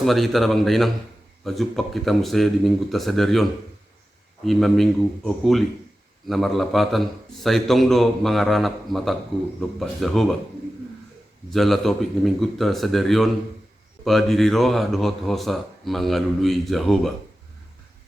Oras marita na bang dainang, pajupak kita musaya di minggu tasadarion, 5 minggu okuli na marlapatan, sa itongdo mga ranap mataku dopa Jehovah. Jala topik di minggu tasadarion, padiriroha dohot hosa mangalului Jehovah,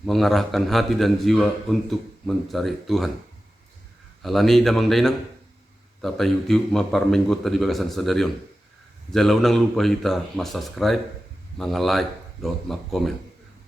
mengarahkan hati dan jiwa untuk mencari Tuhan. Alani damang dainang, tapay yutiu mapar minggu tadi bagasan sadarion. Jala unang lupa kita subscribe, mga like, mag-comment.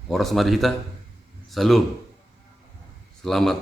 Oras madihita, salam. Selamat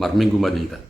marminggu madihita.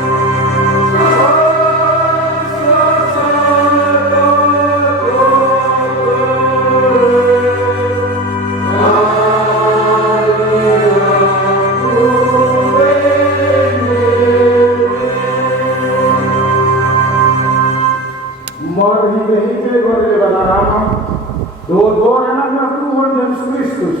Doa-doa anaknya Tuhan Yesus Kristus,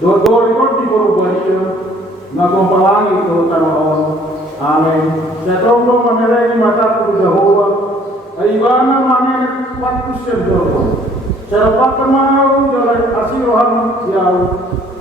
doa-doa di perubahannya, nagompalangi ke tanah Allah. Amin. Saya tolong menerima mata ku Jehovah, aibana manen patus Jehovah. Saya pakai mau jalan asirohan jauh,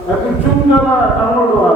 aku cuma tanah doa.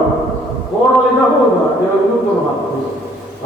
Orang Jehovah dia utur hati.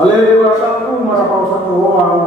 Haleluya aku marah satu orang,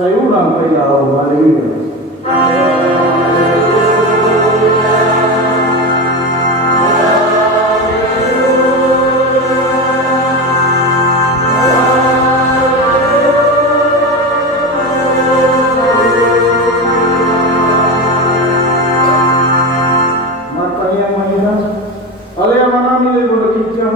saya ulang ke Yahweh. Haleluya.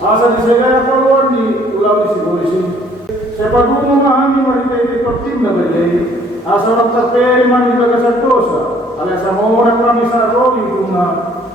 Asa di segala keluar di ulang isi polisi. Sepadumo mahami marita iti kortim na bajay. Asa orang terperi mani bagasat dosa. alias sa mga orang kami sa Roli kung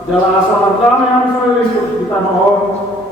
jala asal kami ang sa Yesus kita mohon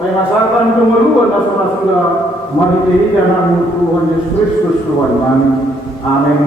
kaya masakan kemeluan na sudah manitihikan ang Tuhan Yesus Kristus Tuhan kami. Amin.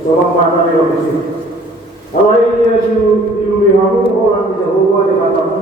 Seorang mata di lokasi. Kalau ini dilumi hamu orang di Jehovah di matamu,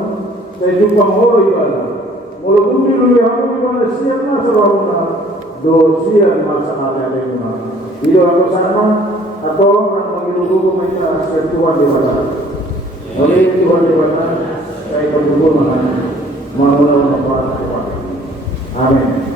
saya jumpa orang ibadah. Walaupun dilumi hamu ibadah siapa seorang dosia masa ada yang mana. Itu aku sama atau orang mengilu mereka Tuhan di mana. Oleh Tuhan di mana saya berdoa makanya mengulang apa Tuhan. Amin.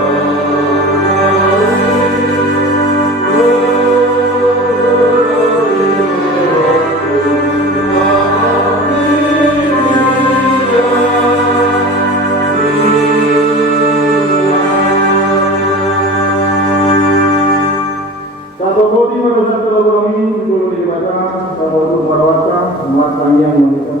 kami yang mendekat.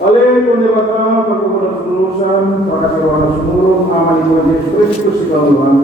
Ale pendebatan perkebunan pada kewana semurung aman Tuhan Yesus Kristus di Tuhan.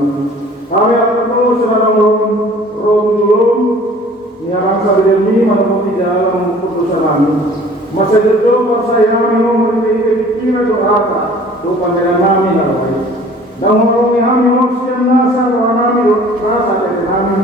Kami akan terus serta roh tulung yang bangsa demi menemukan dalam keputusan kami. Masa itu saya memberi pikiran doa doa dengan kami narai. Dan menolongi kami manusia nasa doa kami rasa dari kami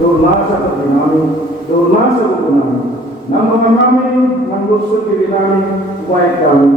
doa nasa dari kami doa nasa dari kami. Namun kami mengusut diri kami baik kami.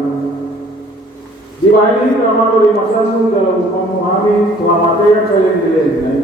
Di bawah ini kami dari masa itu dalam kami kelamatan saya dilindungi.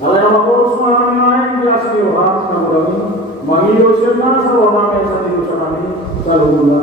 Alai nama kurus kami naik jelas Tuhan kami mengiru siapa seorang yang saat itu kami selalu.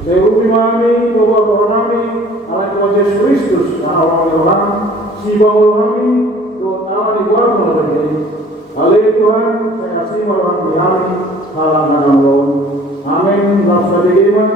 Serupi kami bahwa kami alai Tuhan Yesus Kristus orang si bawah kami doa dibuat melalui. Alai Tuhan saya kasih orang kami halangan Allah. Amin. Nafsu diriman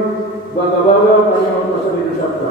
baga-baga kami merasa disabda.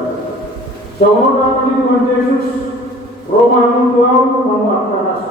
Semoga kami Tuhan Yesus Roma Tuhan memaafkan us.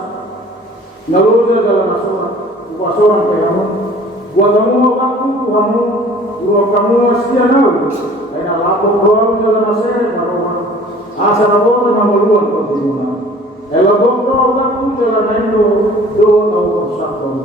Nalur dalam asuhan upasoran kamu. Buat kamu waktu Tuhanmu, buat kamu setia nahu. Karena lapor Tuhan dalam masyarakat Roma. Asal lapor dengan meluan kebunuhan. Elabokro waktu jalan itu doa tahu bersakon.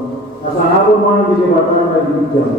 Asal aku mau di jabatan lagi jam.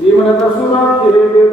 Di mana tersurat di Hebrew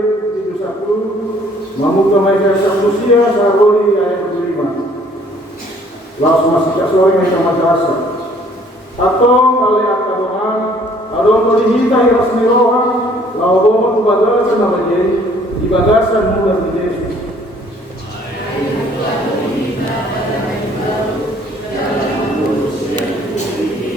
7:10 memukamakan manusia sarori ayat 5. Langsung masih kasori macam madrasa. Atau kali akadoman, adon dihita hiras niroha, lau bomo tu bagasan nama dia, di bagasan mudah di Yesus.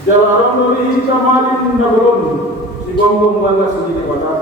Jalaran dari hita mari tunda belum, si bonggong bagas sendiri pada.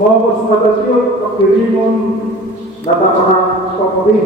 Mau sempatatio kirimun data perang kokori,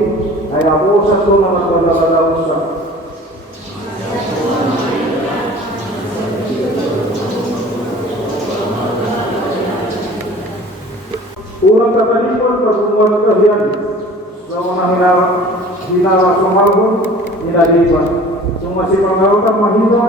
ayah bosa tu nama kala bosa. Ulang kata pun pertemuan kalian, sama hinawa somalhun tidak dibuat. Semua si pengawatan mahina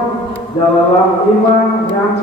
dalam iman yang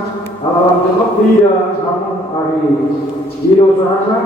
alam jenok dia kamu hari hidup sana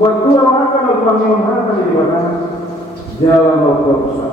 Buat Tuhan akan aku bangun harta di mana jalan dosa.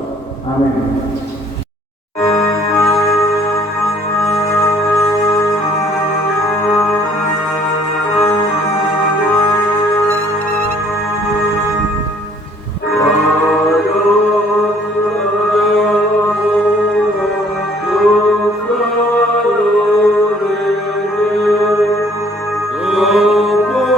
Amin.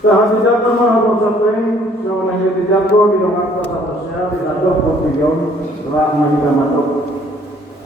Tahasidakan mahapot sa tuwing, so nagtitidak ko, binungan ko sa pasya, binadok ko piyon, rak manigamatok.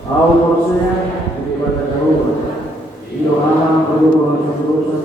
Aw porsiya, hindi ba nagkaroon? Iyo hamang pagulong sa sulusan,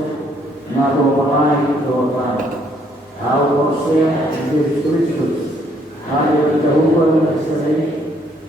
na tumapamay doon pa. Aw porsiya, Jesus Christus, ayaw ikahuban ng isalay,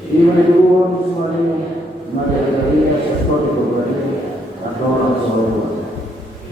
iyo nagduon sa marimong, magagaliya sa kodigo balik, at orang sa luwan.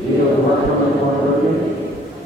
Iyo buhat ko ng mga balik,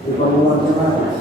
di pamuan semangat,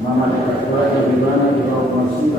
mama dekat kerja di mana di bawah masjid,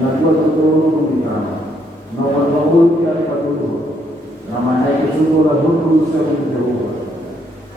nabuat betul di kamar, nomor bangun dari patuh, nama naik suruh lalu sebelum jauh,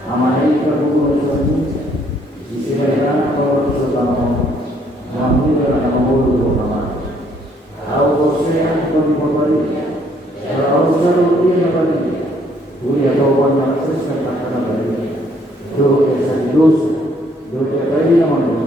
nama naik terbuka sebelum, sisi lain kalau sebelum, namun jangan mengulang dua kamar, tahu saya pun berbalik, kalau selalu dia balik, dia bawa yang sesuai kata balik, doa yang dosa. Doa kali yang mana,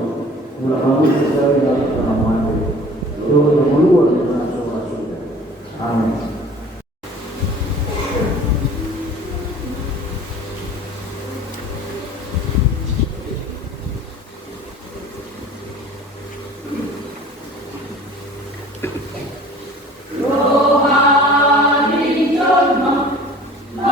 mula kami sekali dalam pengaman itu. Doa yang meluat dengan suara. Amin.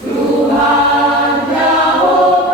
Tuhan Yahweh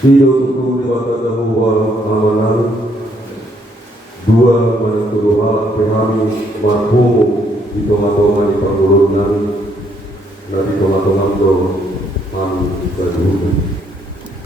Hidup dewata dahulu amalan dua menenturuha kami marhum di tengah-tengah di pangulunan dan di tengah-tengah do kami saduh.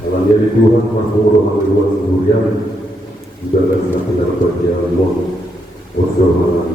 Alam dari Tuhan marhum roh luas durian juga kasih dalam perjalanan mon wassalam.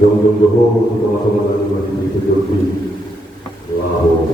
Dong doho di tengah-tengah dan di seperti lau.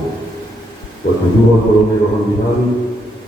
Pertujuan kolonial rohanian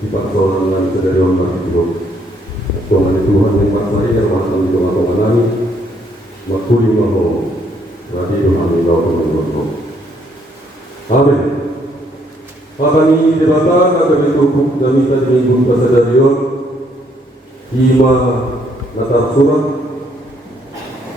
di pasaran dan sedarian masih hidup. Tuhan Tuhan yang maha esa masih di tengah-tengah kami. Makuli maho radio kami lau. Amin. Akan ini debatan akan ditutup dan kita minggu kesadarian hima natar surat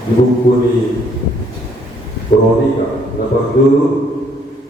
di buku ni kronika natar dulu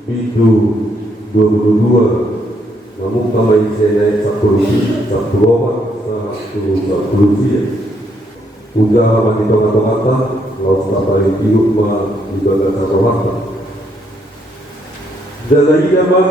itu 22 namun kami saya 10 udah bagi tengah-tengah lalu paling hidup di bagian tengah jadi nama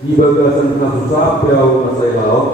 di bagasan nasu sapi atau nasai laut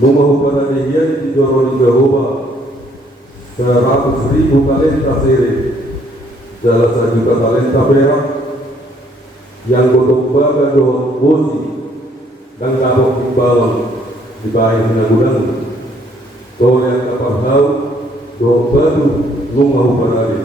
rumah pada dia di Jorong Jehovah 100.000 kali tasiri Jala sejuta talenta perak yang godok baga do bosi dan kabok timbalan di bayi pinagudang tol yang kapal hau do badu lumah uparari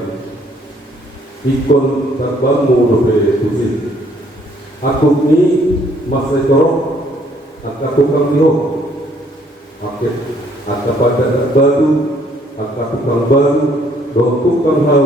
ikon terbangmu do pe tusin aku ni masai torok akka tukang tihok aket akka pada badu akka tukang badu do tukang hau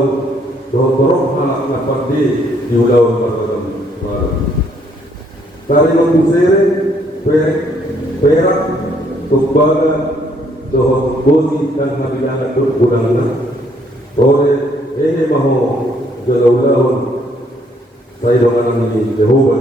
do torok anak napati di ulawan parang Tari mempusere perak tukbaga dohot bosi dan habilana turbulangan ore maho jalaulahon saya dongan ini Jehovah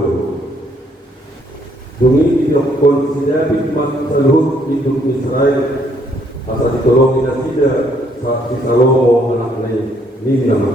dungi tidak konsidabi mat saluhut hidup Israel asal ditolongi nasida si Salomo anak ini nama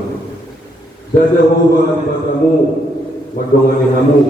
dan Jehovah di matamu madongani hamu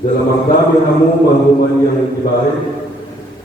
dalam magdami hamu manguman yang dibaik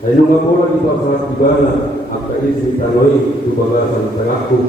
ayo ngapola di pasar tibana akka isi tanoi tubagasan tengahku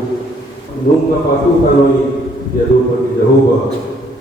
nung ngapatu tanoi dia rupa di Jehovah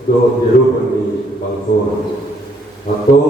do dia rupa di bangsona atau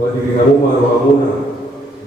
pada hamu marwamuna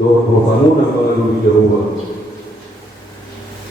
do rosamuna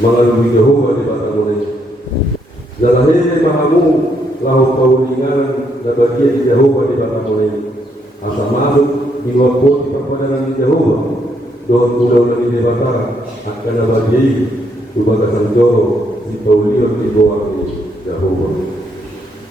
mengalui Jehovah di batamune jalahene mahamu lahu kaulingan dan bagian Jehovah di dalam mulai asal masuk di luar di perpadanan Jehovah don pulau dari Dewata akan bagian di bagasan joro di paulion di bawah Jehovah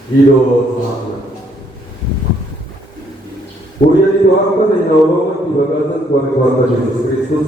ido sahna Kuliah itu apa yang nolongan di bagasan keluarga Yesus Kristus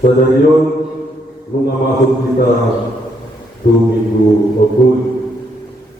sadarion lunga masuk kita 2 minggu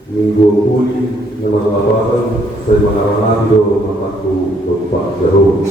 minggu kuli nama labaran saya mengarahkan do mataku Bapak Jauh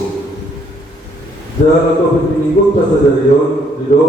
dan atau minggu tasadarion dido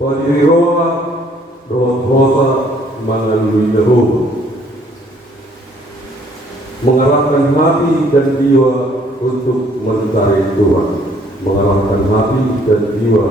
padiriroa rosa mengalui Jauh mengarahkan hati dan jiwa untuk mencari Tuhan mengarahkan hati dan jiwa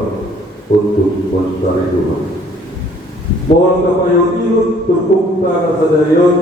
untuk mencari Tuhan mohon kapayo ilun turpukta kasadarion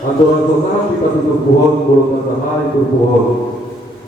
antoran sosati tapi turpuhon bulong kasahai turpuhon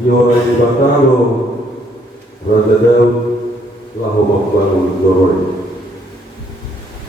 diorai di Batalo Raja Daud lahu makbangun doroi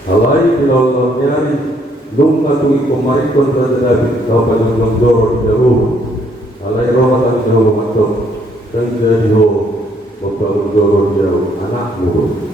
alai pilau nyari lung katui pemarikon Raja Daud lahu panjang doroi jauh alai rohatan jauh matok dan jadi ho makbangun doroi jauh anakmu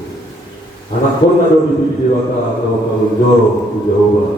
anak kona do di Dewata atau kalau joro di Jehovah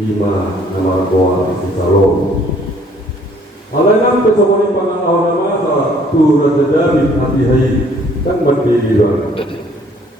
lima nama koa di Salomo. Alai nam pesomoni pangalawan masa tu Raja David hati hai kan mandiri bang.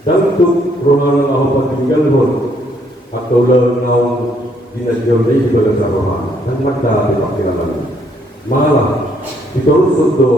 Dan tu rohanan Allah tinggal hon atau lawan nawan dinajau di bagai rohan dan mata di pakiran malah diturut do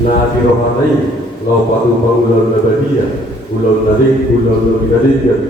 na di rohanai lau patu pangulau nabadia ulau nadik ulau nabidadikan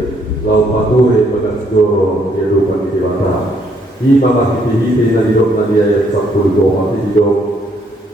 lau patu bagas joro kehidupan di Dewata di mamah hiti na didok na di ayat 10 mati didok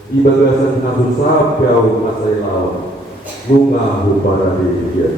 di bagasan nasun sapiau nasai lau bunga hubara di dia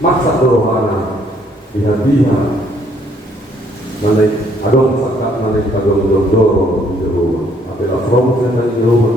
masa rohana di hatiha manai adong sakat manai kagong joro di Jehovah apela from senang Jehovah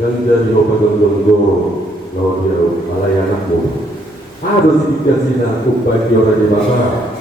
dan jadi kagong joro lawan dia alai anakmu ada sedikit sina upaya orang di Dewata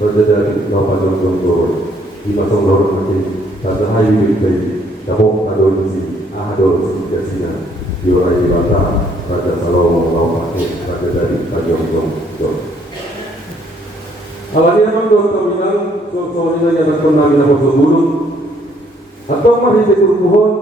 Raja dari lawan joro di masa orang mati kata hayu dari kamu ada di sini ada sedikit sina di orang di Dewata Raja Salomo lawan mati Raja dari joro alai anak dokter bilang soalnya yang pernah minum sebelum atau masih berkuhon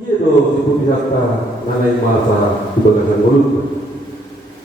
iya do itu wisata nanai masa di bagasan mulut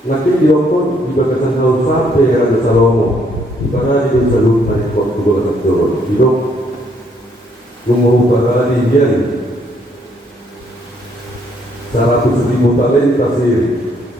nanti diopon di bagasan haus sampai Raja Salomo karena di salut naik waktu bagasan turun hidung lumur kali dia 100.000 talenta sih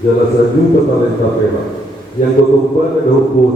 jalan 1 juta talenta perak yang gotoba ada hukum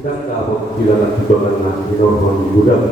dan dapat bilangan di bagasan di normal di gudang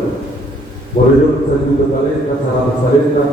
boleh 1 juta talenta 100 talenta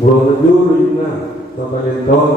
mulai dulu ina sampai lenton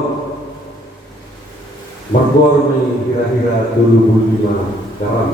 margor kira-kira 25 garam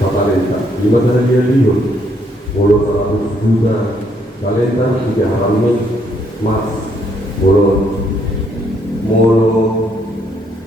talenta, 5 dari dia lihat, molo 100 juta talenta, 3 haramnya mas, molo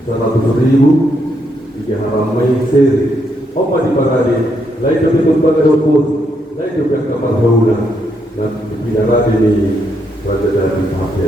100.000, 3 haramnya seri, apa di parade, lain tapi tempat terupus, lain juga kapal hauna, dan tidak ini pada dari hape.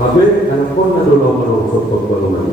Hape anak pun ada orang sokong bangunan.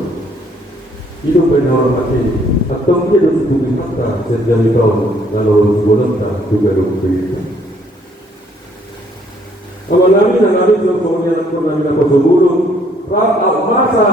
Hidup pada orang mati, atau dia harus bukti mata sejam tahun, dan orang sebulan juga bukti. Kalau nabi seorang pun nabi nak sebelum, masa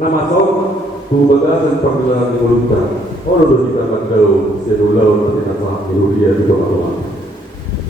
nama seorang tu bagasan pergelangan di mulutnya. Orang tu kita nak tahu sedulau nanti nama dia itu apa?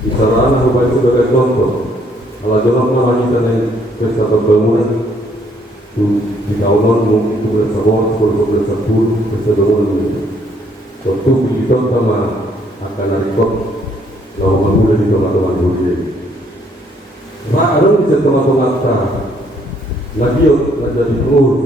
Di sana supaya sebagai contoh, kalau jangan nama kita yang pesta bangunan. Di kawasan itu bersama sekolah bersapul bersama tentu kita sama akan rekod lawan muda di teman-teman dunia. Ada bisa teman-teman tak lagi ada di pengurus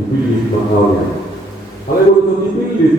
dipilih maknanya. Kalau itu dipilih,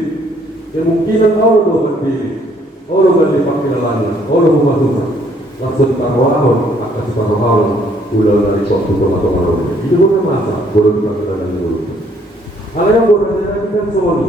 kemungkinan orang berdiri, orang dipakai lainnya, orang memasukkan langsung taruhan akan taruhan. Ulang dari waktu teman-teman itu bukan masa boleh dikatakan dulu. Hal yang boleh dikatakan soal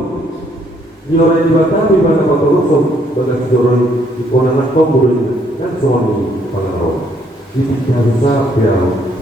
di orang di Batam di mana Pak Rusok bagai seorang ikon anak boleh kan soal pengaruh. Jadi harus siapa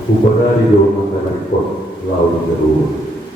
ubah dari dua mata ikon laut kedua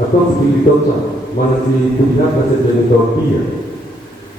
atau sekitar mana si pihak sejenis Turkiya.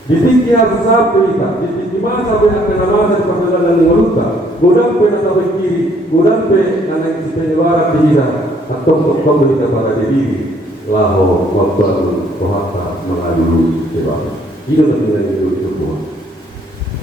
Jadi harus siapa kita di masa akan nama perjalanan waluta. Godang pe nasa kiri, godang pe anak istimewa di hina atau kita para diri laho waktu kohata mengadu sebab itu terjadi itu semua.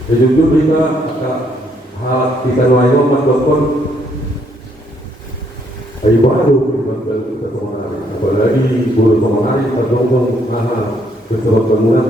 Jadi kita hal kita layan mendokon ayo baru kita semua apalagi guru semua kita dongong bersama bangunan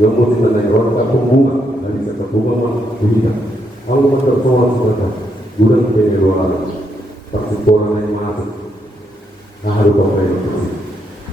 yang mau kita naik orang kampung bunga dari sektor bunga mah tidak. Kalau kita soal sebentar, gudang pengeluaran, persiporan yang masuk, harus pakai itu.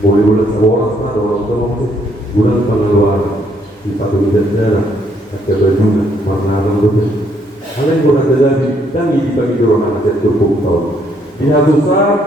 Boleh seorang ada orang tua gudang pengeluaran di satu negara, ada baju warna alam itu. Hal yang boleh terjadi dan ini bagi orang anak cukup tahun. Di Hasusar,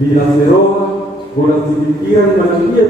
di Nasiroma, gudang sidikiran manusia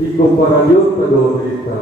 di komparadion pada kita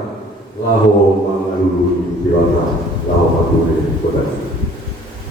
laho mengalui di dewasa. Lawan aku ini pada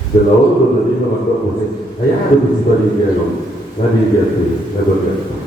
selalu terjadi memang proses. Saya ada di sebagai dialog, nanti dia tu lebaran.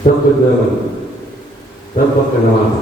Tanpa jalan, tanpa kenalan,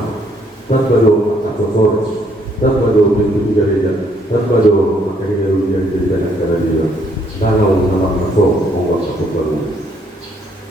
tanpa do aksesoris, tanpa do bentuk gereja, tanpa do makanya dia jadi negara dia. Dalam nama masuk orang sekolah,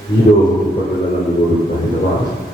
hidup pada dalam mulut tahun.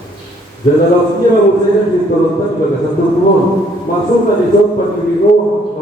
Dan dalam setiap usaha diturunkan pada satu ruang, masuklah di tempat di ruang,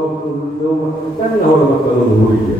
kan orang makan mulia.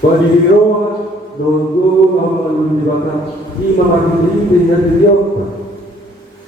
Pada di ruang, dulu orang dibakar, lima hari ini dengan dia.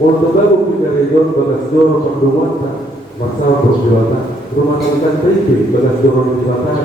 Untuk baru kita region bagas dorong perdomuan, masalah perjuangan, rumah tangga tinggi bagas dorong dibakar.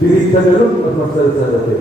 Diri kita dulu masalah sahaja.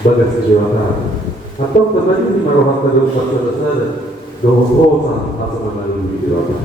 Bagas perjuangan. Atau terjadi di marohata dalam pasal doa rosa asal mengalami di dalam.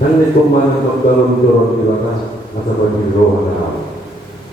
Dan di pembangunan dalam dorong di dalam asal bagi rohana.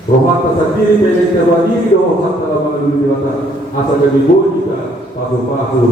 Rohata sendiri pengen terwadi doa asal mengalami di dalam asal bagi kita pasu-pasu.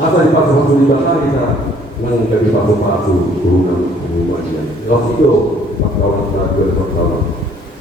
Asal di pasu-pasu di dalam kita nang jadi pasu-pasu turunan umatnya. Los itu pahlawan terakhir pertama.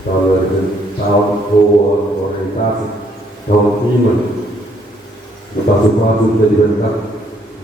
Tahun orientasi tahun iman. Pasu-pasu menjadi berkat,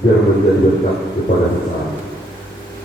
biar menjadi berkat kepada kita.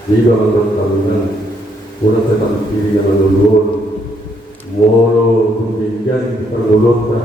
Di dalam pertandingan, orang sedang kiri yang menulur, molo tumbikan permulutnya,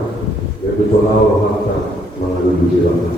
dia bertolak harta mengalami jalan.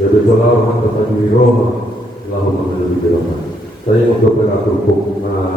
Dia bertolak harta tadi Roma, lalu mengalami jalan. Saya mau berkata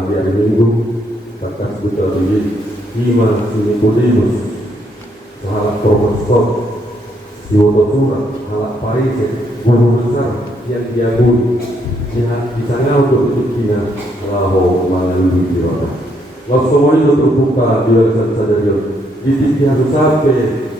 di hari Minggu, kakak buta di Ima Nikodemus, sahabat profesor. Di Wonosurat, halak Paris, guru besar yang dia guru di sana untuk China, lalu melalui di mana. Lalu semua itu terbuka di alasan saja dia. Di sini harus sampai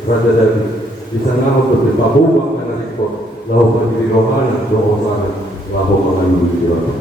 Raja David di sana untuk berpabung karena rekod lau berdiri rohana, doa sana, lau mengayu di dalam.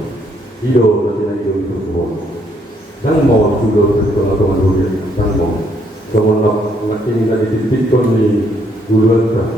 Iyo berarti iyo itu semua. Dan mau sudah bertolak dunia, dan mau. Kemudian ngatin lagi dipikirkan ni duluan kan.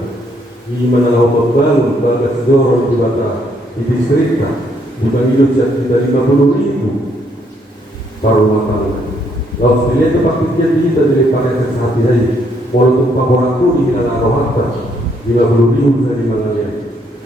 Di mana lau berbangun bagas dorong di bata di distrikta di Bangil dari 50.000 baru makan. Lau sebenarnya tempat kerja kita daripada sehati lagi. Walaupun paboraku di dalam rohata 50.000 saya dimananya.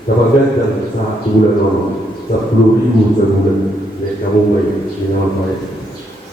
Kabagan saat bulan orang 10.000 sebulan. Ya kamu mai di dalam baik.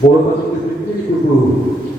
Walaupun itu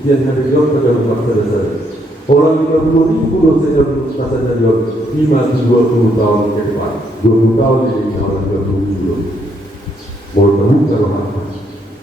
yang hari ini kita dalam masa dasar. Orang 50.000 dosen dalam masa dari 20 tahun ke depan. 20 tahun ini orang 20 Walaupun bukan rohata,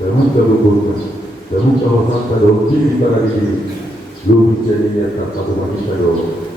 bukan bukan, bukan rohata dalam diri para diri. Lu jadinya kata wanita dong,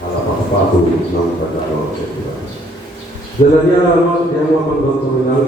ala apa-apa tu nang kata Allah sesuatu. Jalannya yang mau mengenal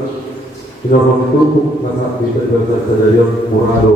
tidak mau berkumpul nasab kita berasa dari murado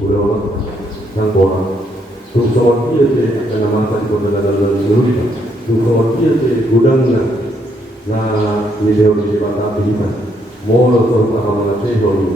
ulama dan bola. Tujuan dia akan masa di kota dalam seluruh. Tujuan dia gudangnya na video di mata kita. Molo tu tak mahu nanti baru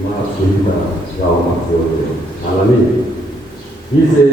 mas kita jauh masuk alami. Ise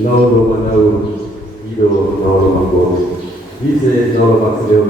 nauro manau ido nauro mango ise nauro maksudnya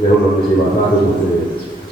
leo di mata itu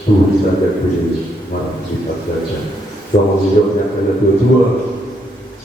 tu bisa terjadi mas kita terjadi sama hidupnya kena tua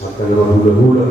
akan nama hula-hula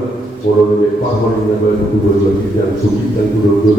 orang lebih paham yang berkumpul dan suci dan dulu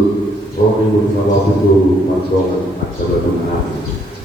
orang yang sama itu masuk akan benar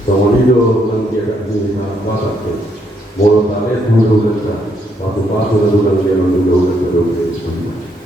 sama hidup yang tidak bisa batas Molo tarik dulu kita, pasu-pasu lalu dia menunggu terus.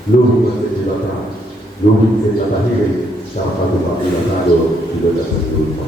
Luhu masih di belakang, luhu kita tahiri, siapa tu pakai belakang tidak dapat dulu.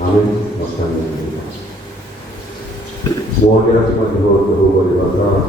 Amin, maksudnya kita. Mohon kita semua berdoa di belakang.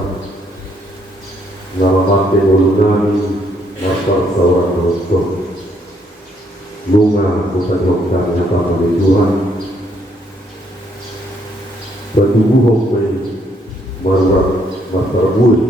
Nama pakai mulunan, masker sawat terus. Bunga bukan dokter nyata bagi Tuhan. Bertubuh menjadi masyarakat bui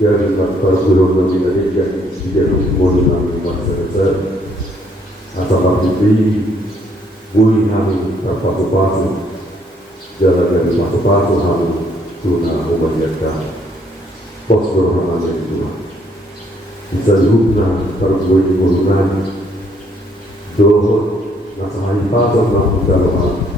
yang masyarakat bui Indonesia tidak menggunakan masyarakat atau aktivi bui kami terpasu-pasu jalan dari pasu-pasu kami tuna umatnya pos berhormat itu bisa dihukum terbui menggunakan doa nasahani pasu melakukan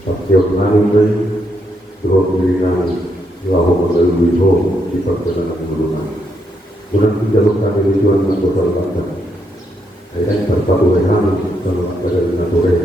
Setiap hari ini, dua pilihan lahu melalui ho di perjalanan mulunan. Kemudian tidak lupa dari Tuhan membosalkan. Ayat terpadu rehan sama pada nature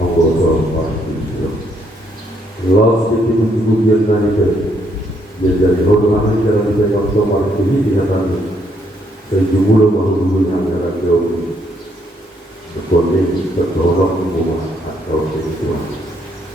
anggota parti. Lalu seperti itu dia nanya dia jadi hodohan dalam anggota parti ini dihadapan sejumlah makhluk yang ada dalam berkondisi terdorong rumah atau Tuhan.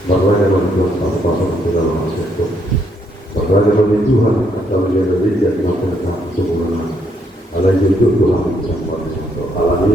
Bagaimana Tuhan pas-pasan ke dalam sektor. Bagaimana Tuhan atau dia berbeda dengan penetapan kemuliaan. Allah itu Tuhan yang paling alami.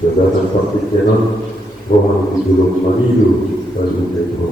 Berdasarkan perpikiran rohani di dalam manidu dan itu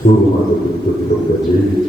suruh atau itu terjadi.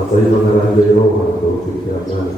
Asal mengarah dari rohan atau pikiran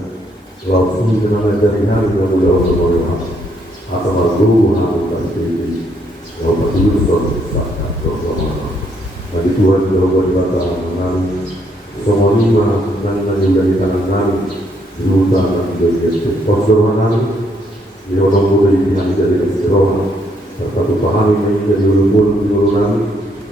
langsung dengan dari hari yang mulia Allah. Atau lalu hal terjadi. Kalau betul atau bagi Tuhan sudah berkata kami semua lima dan dari tangan kami diutamakan dari postur kami di orang muda yang dari istirahat serta pahami yang dari ulumul di kami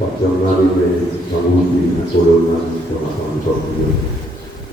faktor kami yang menguji kolonial sama-sama sosial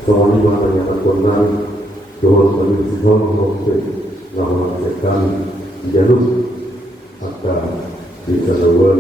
semua lima ternyata kami Tuhan kami semua mengokok bahwa kami jalur akan bisa lawan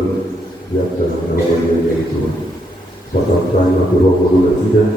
biasa lawan yang itu. Pasal tanya turun berbulan tidak,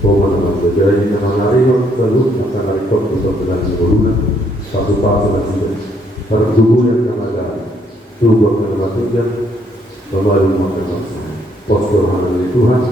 Tuhan akan berjaya dengan hari selalu akan hari top untuk dengan berbulan satu pasal tidak. Karena dulu yang ada tubuh yang masuknya kembali makan postur hanya Tuhan.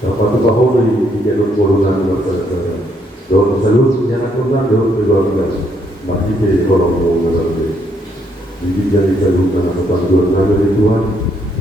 Dapat bahwa di jalur golongan bersama. Doa selalu yang akan doa keluarga masih di kolom golongan. Jadi jadi selalu karena Tuhan kami Tuhan.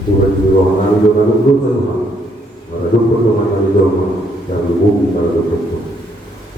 Tuhan juga kami doa doa Tuhan. Pada doa kami doa kami mungkin kalau doa.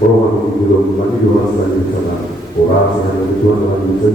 Orang itu kami doa sekali sana. orasi yang lebih Tuhan dalam bisa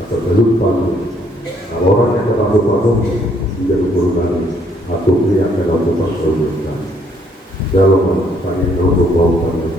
atau terlupa kalau orang yang terlalu tidak berkurungan atau yang terlalu berkurungan dalam tanya untuk bautan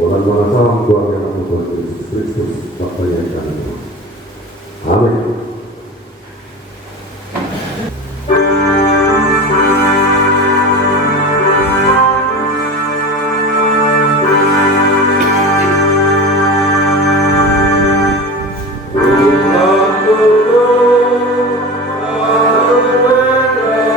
orang salam keluarga nama Tuhan Yesus Kristus Bapa yang kami. Amin.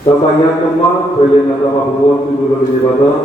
Katanya teman, belian ada mabuat di dulu di ibadah,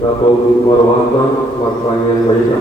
atau di marwata, makanya baiknya.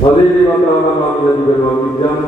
Hal ini mata malam yang dibenua kijam,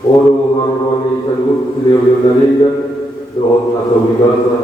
orang harwani telut beliau dalikan, doa nasa wigasa,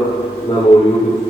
nama uliutus.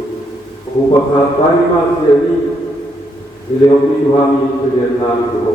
upasatai masiani ilehoni tuhami pilihan tuho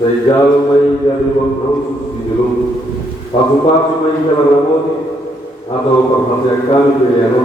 sehingga mai dari terus di dulu pasu-pasu mai dalam ramoti atau perhatian kami pilihan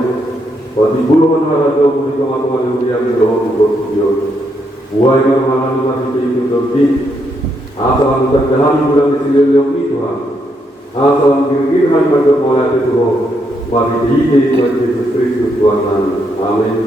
waktu bulu menara jauh di tengah-tengah dunia di dalam studio buai marmalan masih itu terdi asal terkenal bulan di sini leopi Tuhan asal girgirhan berkemola itu mari dihidup Yesus Kristus Tuhan kami. Amin.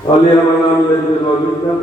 Alia manami dan berbagikan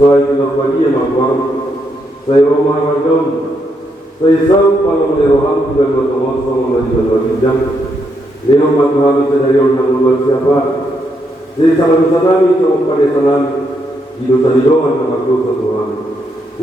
saya berbagi yang makwar saya rumah ragam saya sahut palam leroham juga bertemu sama lagi berbagikan lehom matuhami sedari orang membuat siapa saya sangat bersadami sama pada salam hidup tadidoman sama dosa Tuhan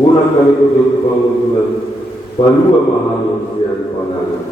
unak kami tujuh kebangun Tuhan balua mahal manusia di pandangan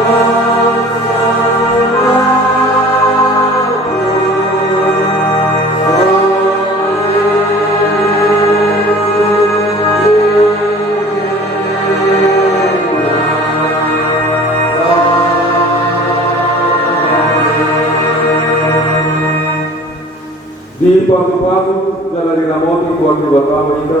di pasu-pasu jalan diramoti Tuhan di Batama kita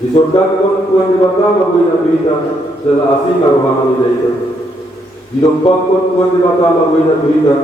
disorgakan Tuhan di Batama buina berita dalam asing rohani kita didompakkan Tuhan di Batama buina berita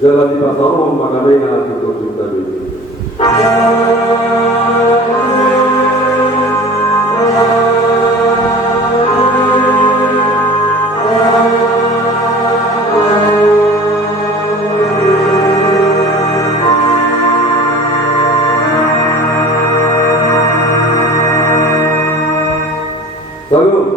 dalam di pasaron magarena kita kita ini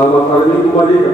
Selamat hari Minggu Merdeka.